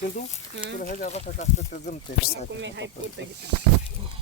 किंतु तुला ह्याच्या बसायचं असतं तर जमते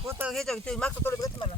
पोतं घ्यायचं ते मागचं थोडं घेत मला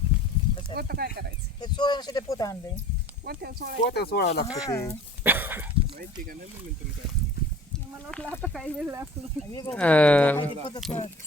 पोतं काय करायचं ते सोळ्यासाठी पोतं आणलंय पोत्याला सोडायचं पोत्या सोळा लागतं ते माहिती का नाही मम्मी तुला काय मला वाटलं आता काही वेगळं असलं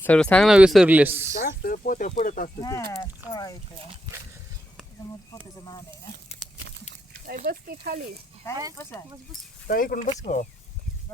सर सांग ना विसरलीस काय असतं पोत्या पडत असतं ते सोळा येतं त्याच्यामुळे पोत्याचं मान आहे ना काय बस की खाली काय कसं तर इकडून बस गं.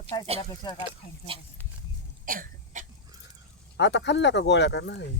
खायचं आपल्या शहरात खायचं आता खाल्ल्या का गोळ्या का नाही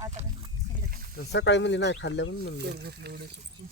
आता काय तर सकाळी म्हणजे नाही खाल्ल्या म्हणून म्हणलं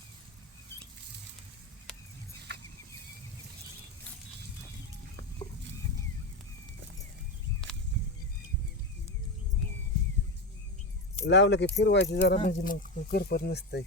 लावलं की फिरवायची जरा म्हणजे मग करपत नसतंय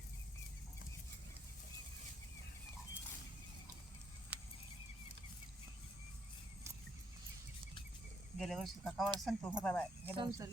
गेल्या वर्षी का कवा संतो होता बाय गेल्या वर्षी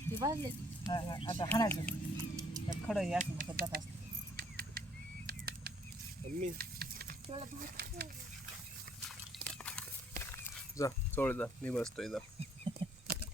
ती भाजली आता हाणायचं त्यात खडं हे असं मग जात असतं मम्मी जा चोळ जा मी बसतोय जा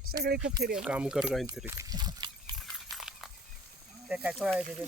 सगळे का फिरेल काम कर काहीतरी ते काय चोळायचं ते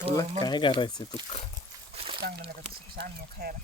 तुला काय करायचं तू चांगलं नाही का तसं आणून खायला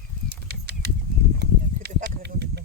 तिथे टाकलेलं होते पण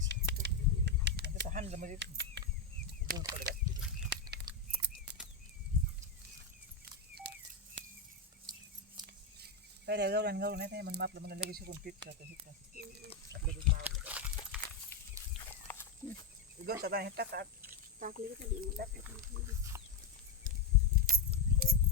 तसं हाणलं म्हणजे दूध पडत असते पहिल्या गवळण गवळण येत नाही म्हणून आपलं मला लगेच शिकून पीठ करतं लगेच मावलं दोनशा दाणे टाका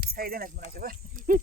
काही देण्यात म्हणायचं बरं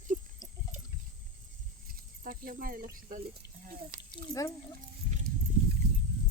टाकलं माझ्या लक्षात आले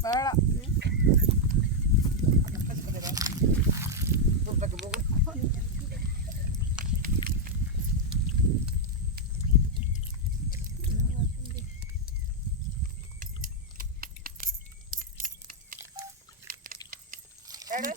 बाळा कसं करायचं बघ बघ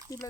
तुला